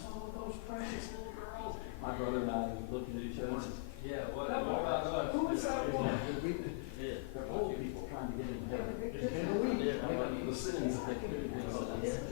those precious little girls. My brother and I looking at each other and says, Yeah, what about us? who is that one? Yeah. They're old people trying to get in heaven. Yeah. The sins that they committed against us.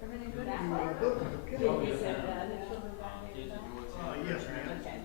Everything good? Oh, He yeah. said the children down there. Yes, ma'am. Okay.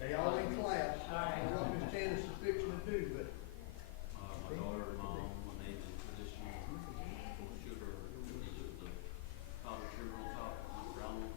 They all in class. All right. I don't know what Miss Janice is fixing to do, but My daughter and mom, when they did traditional sugar, they took the powdered sugar on top, brown ones.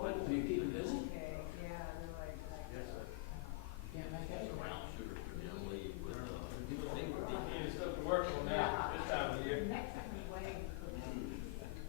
What, do you keep it busy? Okay, yeah, they're like. Yes, sir. You can't make It's it. brown sugar for them, lead with, Getting stuff to work on now, this time of year. Next time you weigh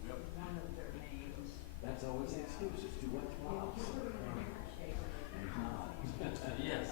Yep. one of their names. That's always the excuse, it's too much miles. yes.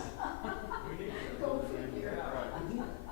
Go figure. Right.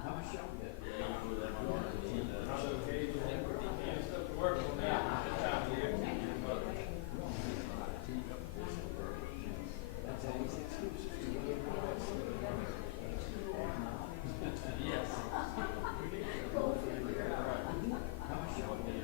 How much y'all get? Yeah, you put that on our agenda. Also, getting stuff to work on now, this time of year. That's always the excuse, it's too much miles. Yes. Go figure. How much y'all get?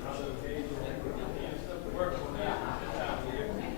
Also, getting stuff to work on now, this time of year.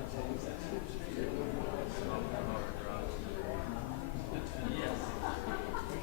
That's always the excuse, it's too much miles.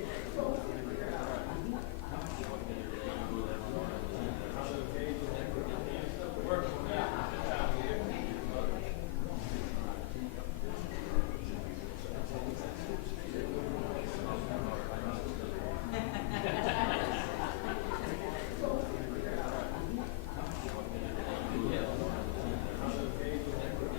Yes. Also, getting stuff to work on now, this time of year.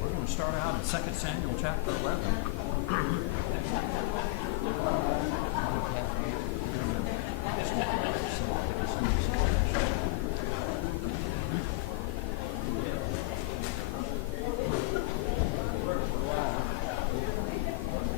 We're going to start out in 2 Samuel chapter 11.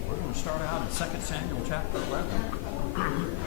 We're going to start out in 2 Samuel chapter 11.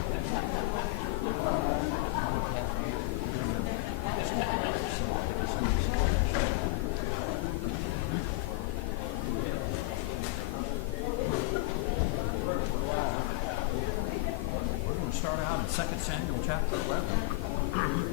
We're going to start out in 2 Samuel chapter 11.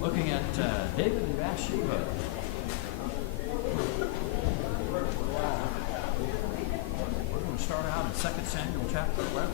Looking at David and Bathsheba. We're going to start out in 2 Samuel chapter 11.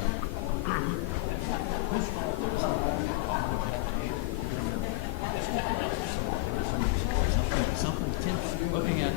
Something tempts you. Looking at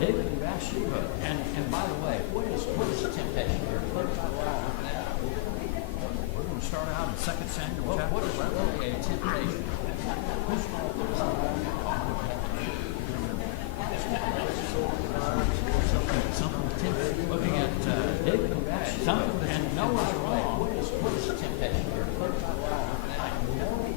David and Bathsheba. And by the way, what is temptation here?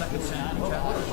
second Samuel chapter 11.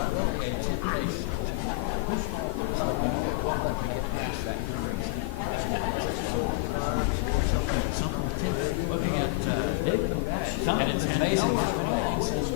Looking at David and Bathsheba, and it's amazing how many things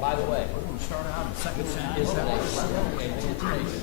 by the way, we're going to start out in second Samuel. Is that a temptation?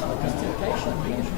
Because temptation means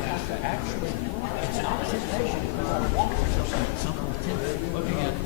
actually, it's not temptation. Something tempting. Looking at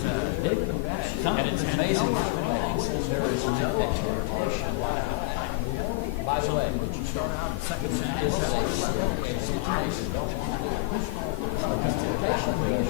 David and Bathsheba, and it's amazing how many things there is no temptation. By the way, would you start out in second Samuel? Is that a temptation? Because temptation means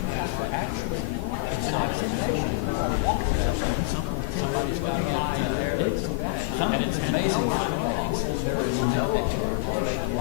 actually, it's not temptation. Somebody's got to lie in there. And it's amazing how many things there is no temptation.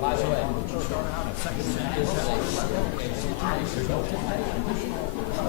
By the way, would you start out in second Samuel? Is that a temptation? No temptation.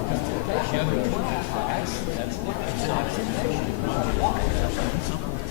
Because temptation means actually, it's not temptation.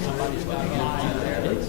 Somebody's got to lie in there. And it's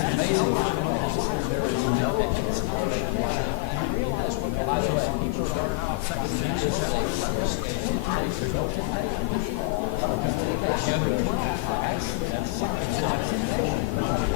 amazing how many things there is no temptation. By the way, would you start out in second Samuel? Is that a temptation? No temptation. Because temptation means actually, it's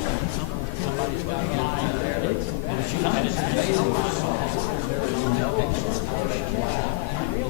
not temptation. Somebody's got to lie in there. And it's amazing how many things there is no temptation.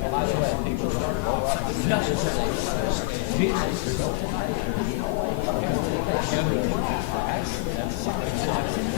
By the way, people start out in second Samuel. Is that a temptation? No temptation. Because temptation means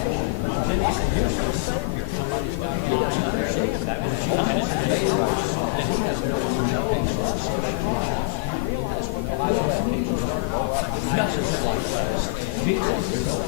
actually, it's not temptation. Then he said, here's the Savior. Somebody's got to understand that. And it's amazing that he has really no temptation. By the way, people start out just like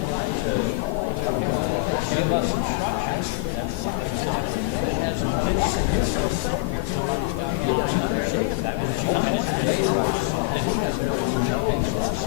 Jesus is no temptation. Give us instructions. It's not temptation. Then he said, here's the Savior. Somebody's got to understand that. And it's amazing that he has really no temptation. By the way, people start out just like Jesus is no temptation. Give us instructions. It's not temptation. Then he said, here's the Savior. Somebody's got to understand that. And it's amazing that he has really no temptation.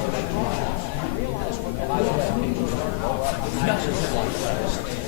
By the way, people start out just like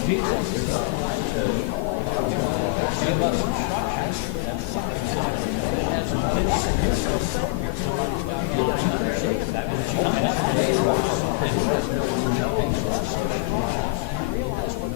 Jesus is no temptation. Give us instructions. It's not temptation. Then he said, here's the Savior. Somebody's got to understand that. And it's amazing that he has really no temptation. By the way, people start out just like Jesus is no temptation. Give us instructions. It's not temptation. Then he said, here's the Savior. Somebody's got to understand that. And it's amazing that he has really no temptation.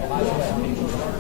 By the way, people start out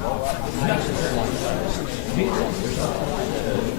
just like Jesus is no temptation.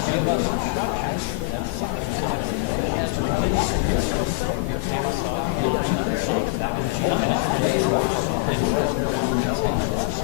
Give us instructions. It's not temptation. Then he said, here's the Savior. Somebody's got to understand that. And it's amazing that he has really no temptation. By the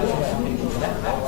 way, people start out just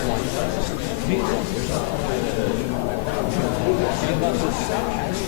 like Jesus is no temptation. Give us instructions.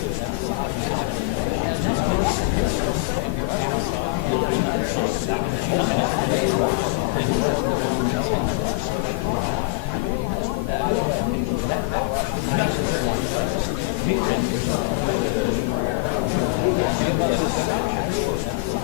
It's not temptation. Then he said, here's the Savior. Somebody's got to understand that. And it's amazing that he has really no temptation. See somebody, just like Jesus is no temptation.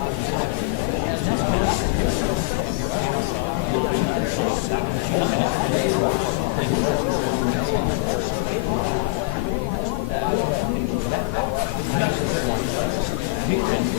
Give us instructions. Then he said, here's the Savior. Somebody's got to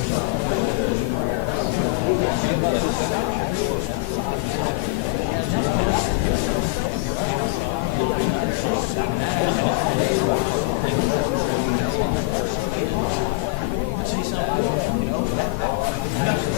understand that. And it's amazing that he has really no temptation. See somebody, just like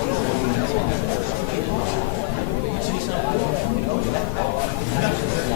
Jesus is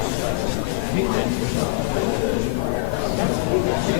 no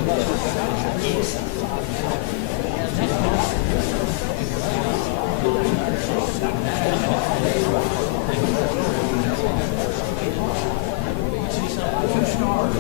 temptation. Give us instructions. Then he said, here's the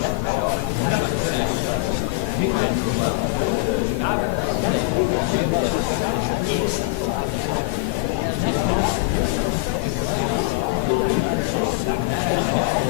Savior.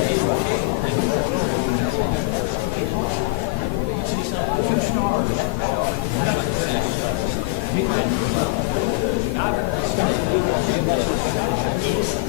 Somebody's got to understand that. And it's amazing that he has really no temptation. See somebody, 2 stars. Jesus is no temptation. Give us instructions. Then he said, here's the Savior. Somebody's got to understand that. And it's amazing that he has really no temptation. See somebody, 2 stars. Jesus is no temptation.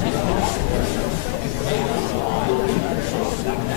Give us instructions. Then he said, here's the Savior. Somebody's got to understand that.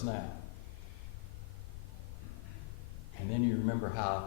us now. And then you remember how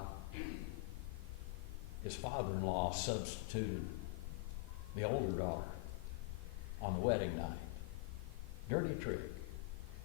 his father-in-law substituted the older daughter on the wedding night. Dirty trick.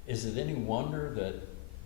Is it any wonder that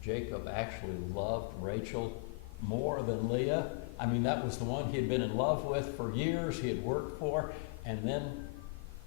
Jacob actually loved Rachel more than Leah? I mean, that was the one he had been in love with for years, he had worked for, and then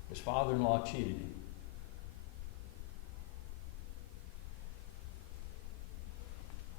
his father-in-law cheated him.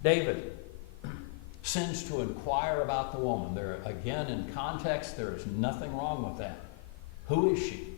David sends to inquire about the woman. There, again, in context, there is nothing wrong with that. Who is she?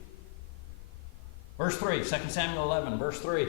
Verse 3, 2 Samuel 11, verse 3.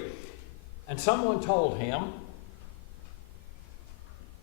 And someone told him,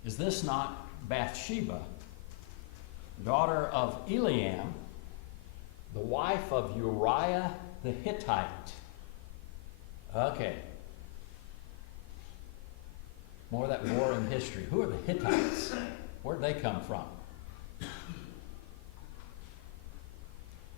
is this not Bathsheba, daughter of Eliam, the wife of Uriah the Hittite? Okay. More of that boring history. Who are the Hittites? Where'd they come from?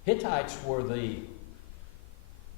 Hittites were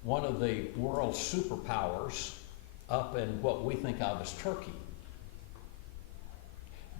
one of the world's superpowers up in what we think of as Turkey.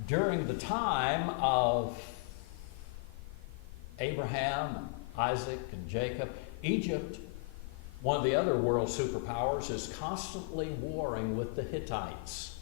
During the time of Abraham, and Isaac, and Jacob, Egypt, one of the other world superpowers, is constantly warring with the Hittites.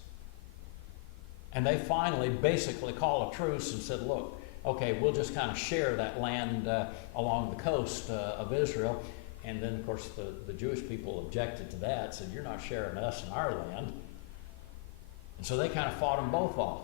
And they finally basically called a truce and said, look, okay, we'll just kind of share that land along the coast of Israel. And then, of course, the Jewish people objected to that, said, you're not sharing us and our land. And so they kind of fought them both off.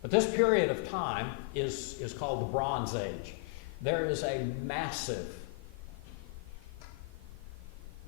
But this period of time is called the Bronze Age. There is a massive,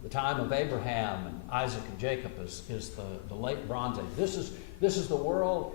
the time of Abraham and Isaac and Jacob is the late Bronze Age. This is the world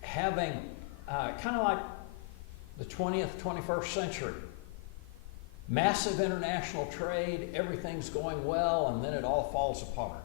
having kind of like the 20th, 21st century. Massive international trade, everything's going well, and then it all falls apart.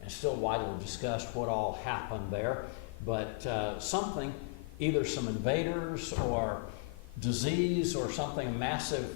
And it's still widely discussed what all happened there, but something, either some invaders or disease or something massive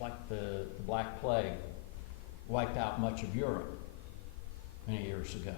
like the Black Plague wiped out much of Europe many years ago.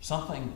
Something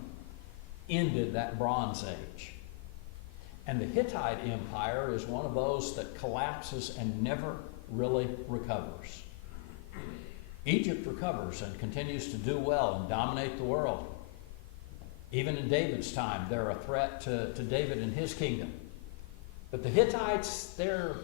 ended that Bronze Age. And the Hittite Empire is one of those that collapses and never really recovers. Egypt recovers and continues to do well and dominate the world. Even in David's time, they're a threat to David and his kingdom. But the Hittites, they're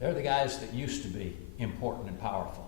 the guys that used to be important and powerful.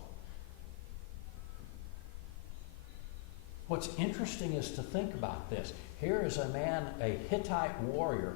What's interesting is to think about this. Here is a man, a Hittite warrior,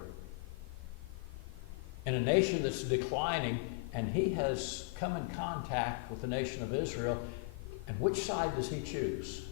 in a nation that's declining, and he has come in contact with the nation of Israel. And which side does he choose?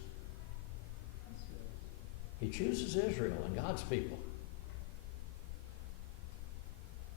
He chooses Israel and God's people.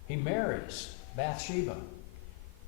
He marries Bathsheba.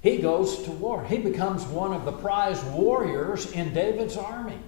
He goes to war. He becomes one of the prize warriors in David's army.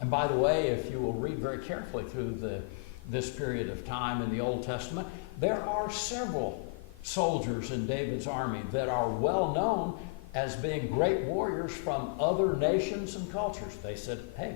And by the way, if you will read very carefully through this period of time in the Old Testament, there are several soldiers in David's army that are well known as being great warriors from other nations and cultures. They said, hey,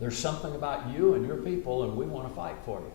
there's something about you and your people, and we want to fight for you.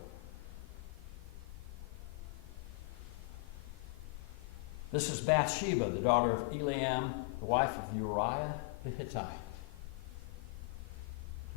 This is Bathsheba, the daughter of Eliam, the wife of Uriah the Hittite.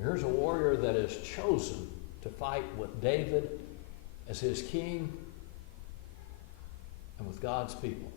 Here's a warrior that is chosen to fight with David as his king and with God's people.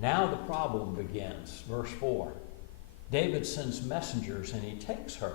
Now the problem begins. Verse 4. David sends messengers and he takes her.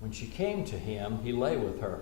When she came to him, he lay with her.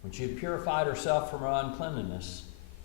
When she had purified herself from her uncleanness,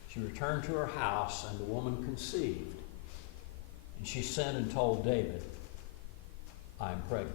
she returned to her house, and the woman conceived. And she sent and told David, I am pregnant.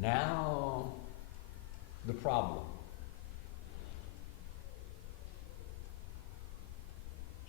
Now, the problem.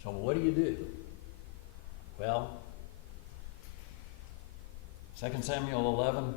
So what do? Well, 2 Samuel 11,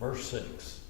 verse 6.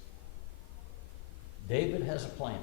David has a plan.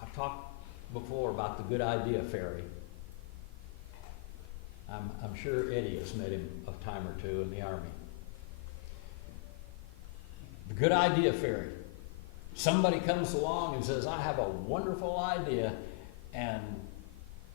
I've talked before about the good idea fairy. I'm sure Eddie has met him a time or two in the Army. The good idea fairy. Somebody comes along and says, I have a wonderful idea, and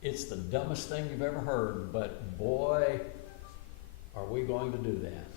it's the dumbest thing you've ever heard, but boy, are we going to do that.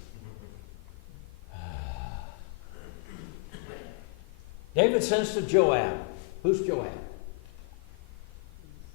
David says to Joab, who's Joab?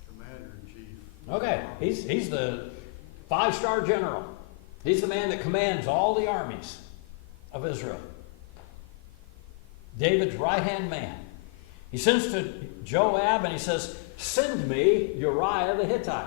Commander-in-chief. Okay, he's the 5-star general. He's the man that commands all the armies of Israel. David's right-hand man. He sends to Joab and he says, send me Uriah the Hittite.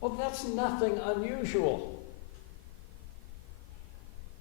Well, that's nothing unusual.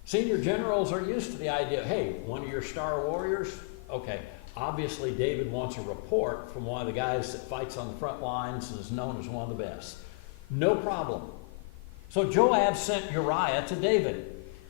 Senior generals are used to the idea, hey, one of your star warriors? Okay, obviously David wants a report from one of the guys that fights on the front lines and is known as one of the best. No problem. So Joab sent Uriah to David.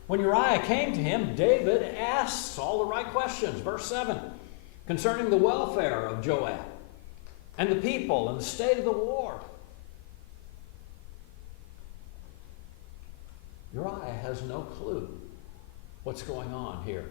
When Uriah came to him, David asks all the right questions. Verse 7, concerning the welfare of Joab and the people and the state of the war. Uriah has no clue what's going on here.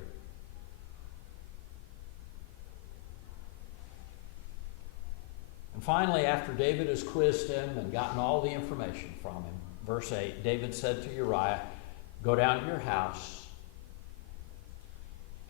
And finally, after David has quizzed him and gotten all the information from him, verse 8, David said to Uriah, go down to your house.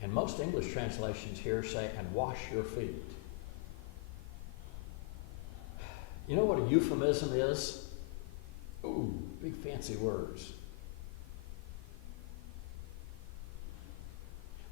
And most English translations here say, and wash your feet. You know what a euphemism is? Ooh, big fancy words.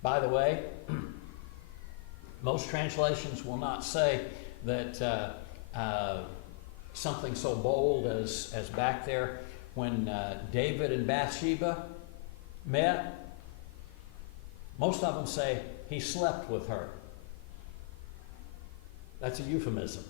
By the way, most translations will not say that something so bold as back there when David and Bathsheba met. Most of them say he slept with her. That's a euphemism.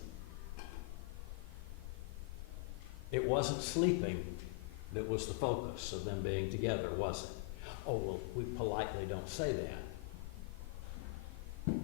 It wasn't sleeping that was the focus of them being together, was it? Oh, well, we politely don't say that.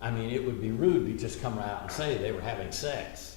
I mean, it would be rude to just come out and say they were having sex.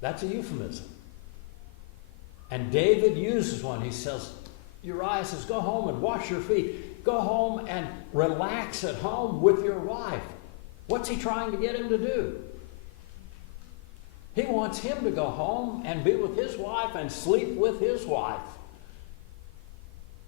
That's a euphemism. And David uses one. He says, Uriah says, go home and wash your feet. Go home and relax at home with your wife. What's he trying to get him to do? He wants him to go home and be with his wife and sleep with his wife.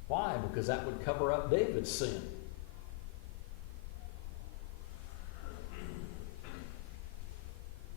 Why? Because that would cover up David's sin.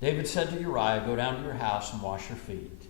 David said to Uriah, go down to your house and wash your feet.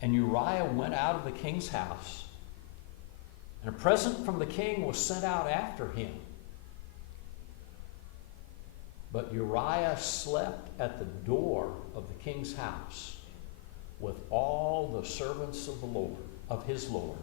And Uriah went out of the king's house, and a present from the king was sent out after him. But Uriah slept at the door of the king's house with all the servants of the Lord, of his Lord,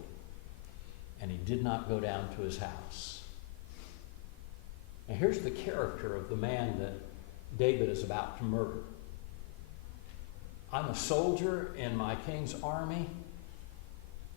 and he did not go down to his house. Now here's the character of the man that David is about to murder. I'm a soldier in my king's army.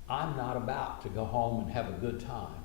I'm not about to go home and have a good time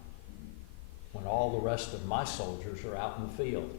when all the rest of my soldiers are out in the field.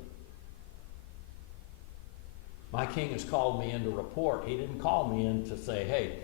My king has called me in to report. He didn't call me in to say, hey,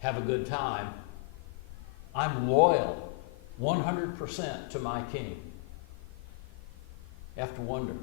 have a good time. I'm loyal 100% to my king. You have to wonder,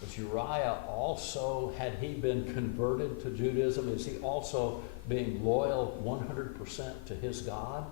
was Uriah also, had he been converted to Judaism, is he also being loyal 100% to his God?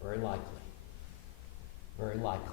Very likely. Very likely.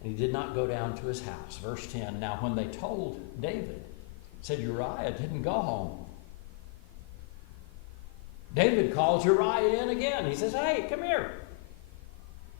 And he did not go down to his house. Verse 10, now when they told David, said Uriah didn't go home. David calls Uriah in again. He says, hey, come here.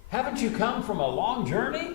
Haven't you come from a long journey?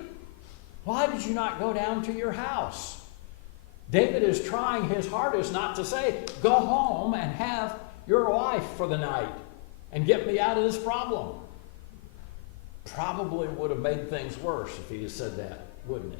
Why did you not go down to your house? David is trying his hardest not to say, go home and have your wife for the night and get me out of this problem. Probably would have made things worse if he had said that, wouldn't it?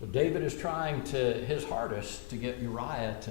So David is trying his hardest to get Uriah to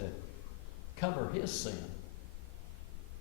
cover his sin.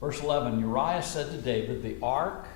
Verse 11, Uriah said to David, the ark,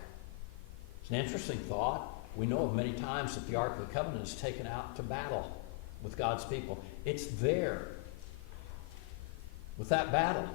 it's an interesting thought. We know of many times that the Ark of the Covenant is taken out to battle with God's people. It's there with that battle.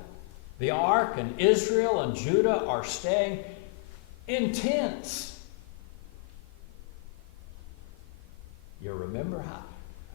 The Ark and Israel and Judah are staying in tents. You remember how,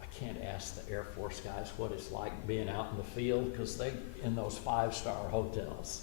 I can't ask the Air Force guys what it's like being out in the field because they in those 5-star hotels.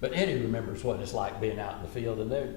But Eddie remembers what it's like being out in the field, and they're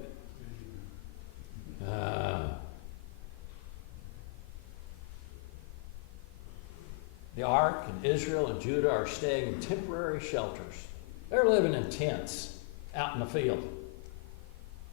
the Ark and Israel and Judah are staying in temporary shelters. They're living in tents out in the field.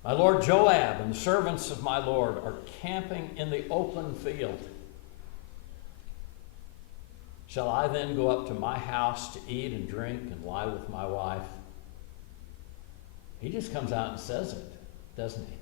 My lord Joab and the servants of my lord are camping in the open field. Shall I then go up to my house to eat and drink and lie with my wife? He just comes out and says it, doesn't he?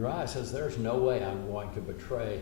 Uriah says, there's no way I'm going to betray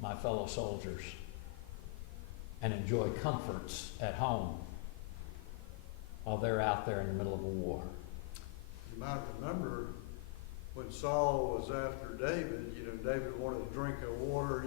my fellow soldiers and enjoy comforts at home while they're out there in the middle of a war. You might remember when Saul was after David, David wanted a drink of water,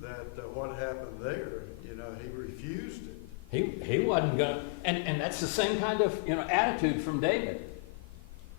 that what happened there, he refused it. He wasn't going to, and that's the same kind of, attitude from David.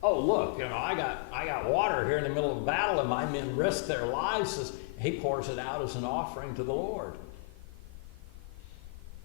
Oh, look, I got water here in the middle of a battle and my men risk their lives. He pours it out as an offering to the Lord.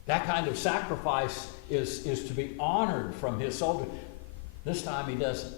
That kind of sacrifice is to be honored from his soldiers. This time he doesn't.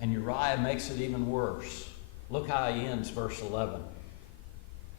And Uriah makes it even worse. Look how he ends verse 11.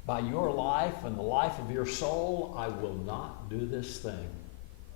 By your life and the life of your soul, I will not do this thing,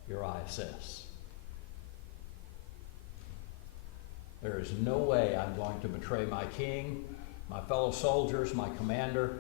Uriah says. There is no way I'm going to betray my king, my fellow soldiers, my commander,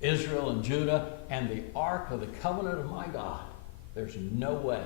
Israel and Judah, and the Ark of the Covenant of my God. There's no way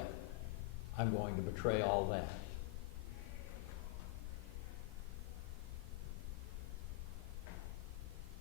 I'm going to betray all that.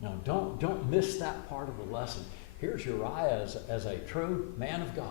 Now, don't miss that part of the lesson. Here's Uriah as a true man of God.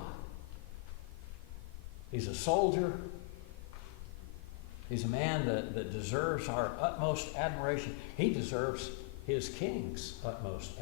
He's a soldier. He's a man that deserves our utmost admiration. He deserves his king's utmost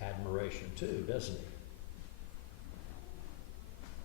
admiration too, doesn't he?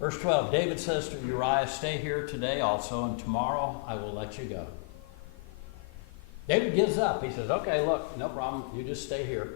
Verse 12, David says to Uriah, stay here today also, and tomorrow I will let you go. David gives up. He says, okay, look, no problem. You just stay here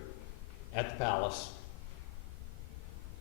at the palace,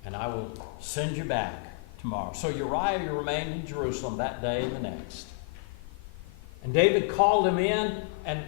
and I will send you back tomorrow. So Uriah remained in Jerusalem that day and the next. And David called him in, and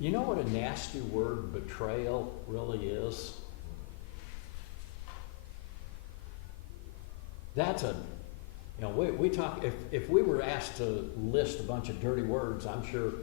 you know what a nasty word betrayal really is? That's we talk, if we were asked to list a bunch of dirty words, I'm sure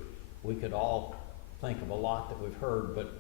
we could all think of a lot that we've heard, but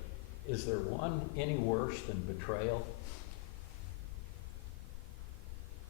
is there one any worse than betrayal?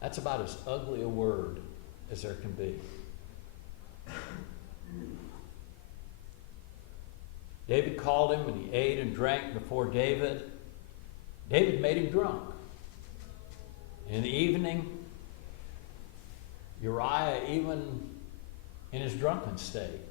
That's about as ugly a word as there can be. David called him and he ate and drank before David. David made him drunk. In the evening, Uriah, even in his drunken state,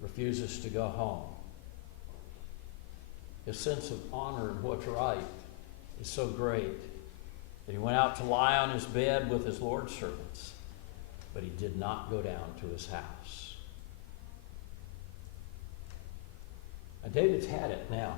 refuses to go home. His sense of honor and what's right is so great that he went out to lie on his bed with his Lord's servants, but he did not go down to his house. Now, David's had it now.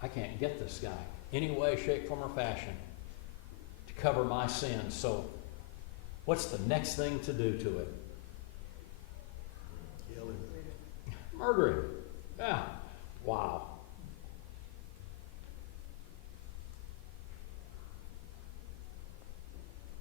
I can't get this guy any way, shape, form, or fashion to cover my sins, so what's the next thing to do to it? Kill him. Murder him. Yeah. Wow.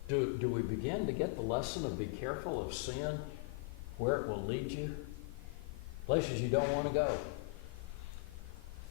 Do we begin to get the lesson of be careful of sin, where it will lead you? Places you don't want to go.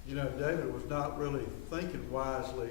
David was not really thinking wisely,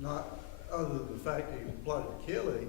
not other than the fact he plotted to kill him.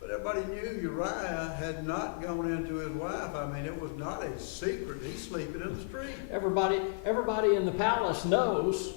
But everybody knew Uriah had not gone into his wife. I mean, it was not a secret. He's sleeping in the street. Everybody in the palace knows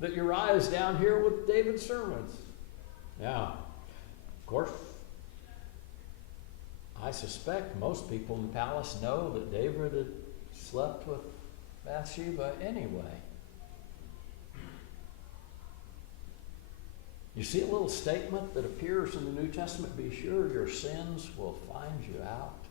that Uriah is down here with David's servants. Now, of course, I suspect most people in the palace know that David had slept with Bathsheba anyway. You see a little statement that appears in the New Testament, be sure your sins will find you out.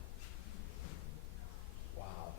Wow.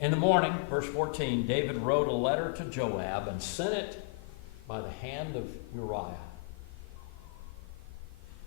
In the morning, verse 14, David wrote a letter to Joab and sent it by the hand of Uriah.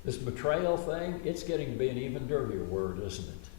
This betrayal thing, it's getting to be an even dirtier word, isn't it?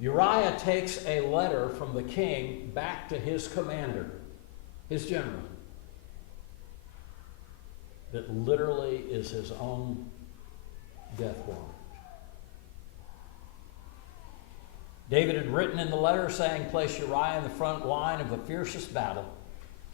Uriah takes a letter from the king back to his commander, his general, that literally is his own death warrant. David had written in the letter saying, place Uriah in the front line of the fiercest battle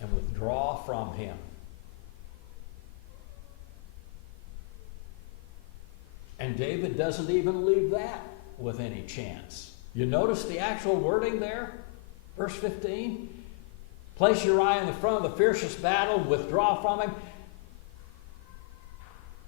and withdraw from him. And David doesn't even leave that with any chance. You notice the actual wording there? Verse 15. Place Uriah in the front of the fiercest battle, withdraw from him.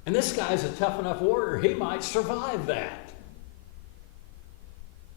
And this guy's a tough enough warrior. He might survive that.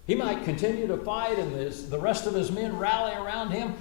He might continue to fight and the rest of his men rally around him.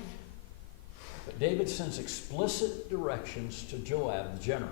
But David sends explicit directions to Joab, the general.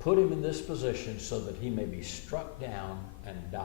Put him in this position so that he may be struck down and die.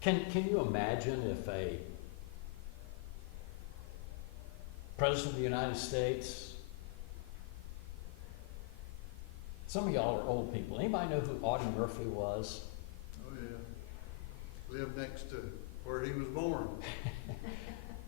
Can you imagine if a President of the United States, some of y'all are old people. Anybody know who Audie Murphy was? Oh, yeah. Lived next to where he was born.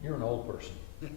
You're an old person. One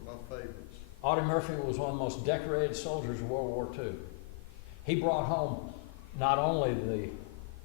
of my favorites. Audie Murphy was one of the most decorated soldiers of World War II. He brought home not only the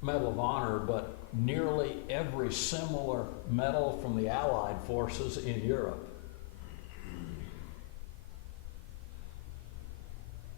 Medal of Honor, but nearly every similar medal from the Allied forces in Europe.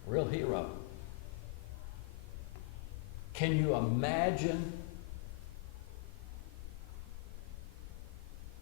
Real hero. Can you imagine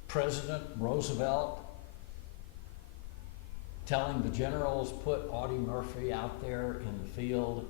President Roosevelt telling the generals, put Audie Murphy out there in the field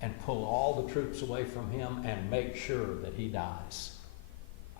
and pull all the troops away from him and make sure that he dies?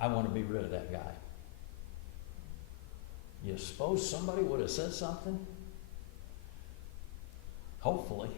I want to be rid of that guy. You suppose somebody would have said something? Hopefully.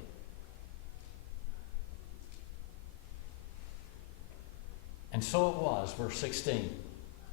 And so it was, verse 16.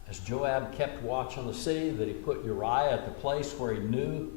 As Joab kept watch on the city, that he put Uriah at the place where he knew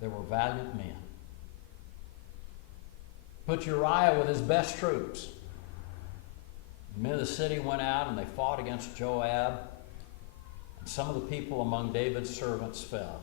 there were valiant men. Put Uriah with his best troops. The men of the city went out and they fought against Joab, and some of the people among David's servants fell.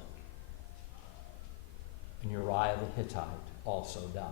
And Uriah the Hittite also died.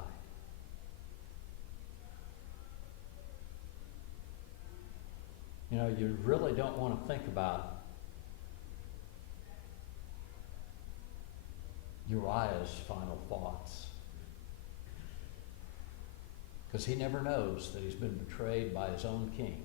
You know, you really don't want to think about Uriah's final thoughts, because he never knows that he's been betrayed by his own king.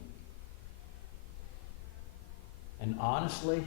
And honestly,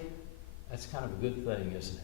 that's kind of a good thing, isn't it?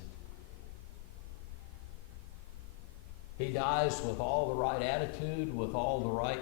He dies with all the right attitude, with all the right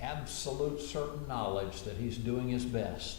absolute certain knowledge that he's doing his best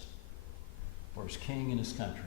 for his king and his country,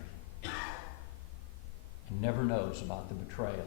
and never knows about the betrayal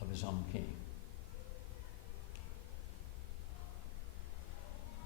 of his own king.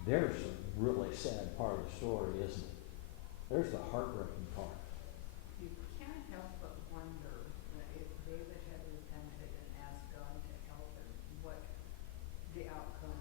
There's a really sad part of the story, isn't it? There's the heartbreaking part. You can't help but wonder that if David had repented and asked God to help him, what the outcome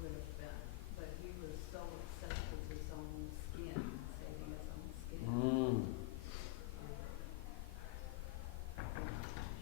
would have been. But he was so obsessed with his own skin, saving his own skin.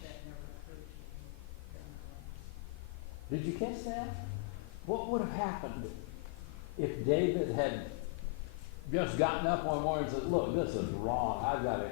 That never occurred to me. Did you catch that? What would have happened if David had just gotten up one morning and said, look, this is wrong. I've got to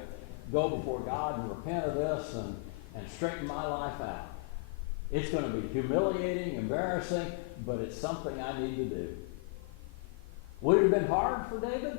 go before God and repent of this and straighten my life out. It's going to be humiliating, embarrassing, but it's something I need to do. Would it have been hard for David?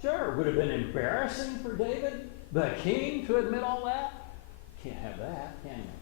Sure. Would it have been embarrassing for David, the king, to admit all that? Can't have that, can you?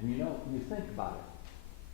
And you know, you think about it.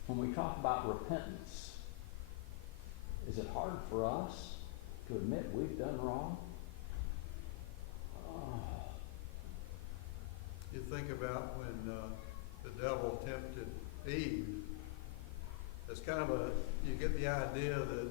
When we talk about repentance, is it hard for us to admit we've done wrong? Oh. You think about when the devil tempted Eve, it's kind of you get the idea that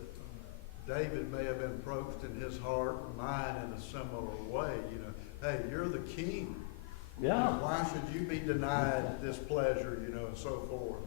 David may have been approached in his heart or mind in a similar way. You know, hey, you're the king. Yeah. You know, why should you be denied this pleasure, you know, and so forth.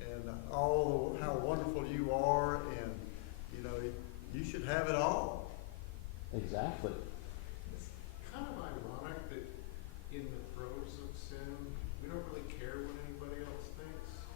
And how wonderful you are, and, you know, you should have it all. Exactly. It's kind of ironic that in the throes of sin, we don't really care what anybody else thinks.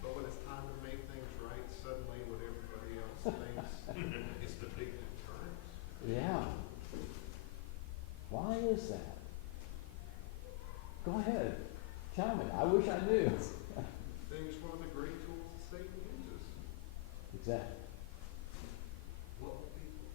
But when it's time to make things right, suddenly what everybody else thinks is the big deterrent. Yeah. Why is that? Go ahead. Tell me. I wish I knew. I think it's one of the great tools that Satan uses. Exactly. What will people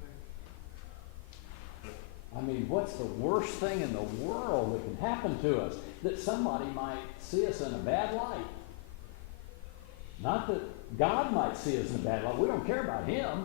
think? I mean, what's the worst thing in the world that can happen to us? That somebody might see us in a bad light. Not that God might see us in a bad light. We don't care about Him.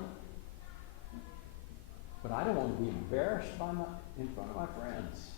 But I don't want to be embarrassed in front of my friends.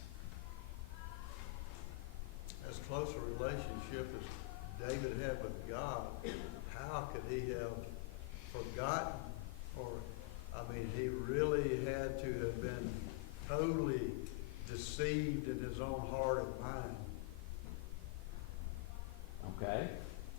As close a relationship as David had with God, how could he have forgotten? Or, I mean, he really had to have been totally deceived in his own heart and mind. Okay?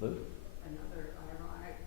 Luke? Another ironic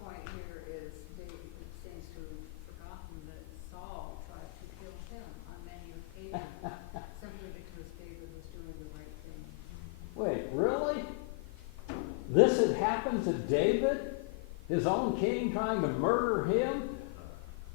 point here is David seems to have forgotten that Saul tried to kill him on many occasions simply because David was doing the right thing. Wait, really? This had happened to David? His own king trying to murder him?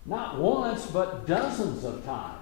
Not once, but dozens of times.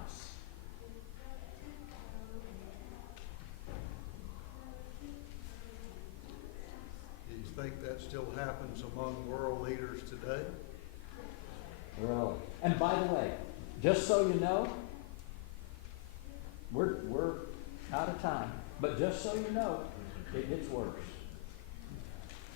Do you think that still happens among world leaders today? Really? And by the way, just so you know, we're out of time. But just so you know, it gets worse.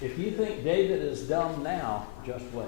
If you think David is dumb now, just wait.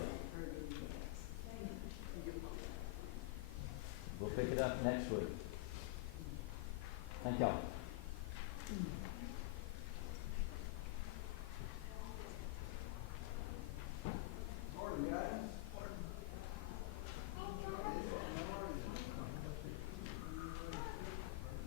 We'll pick it up next week. Thank y'all.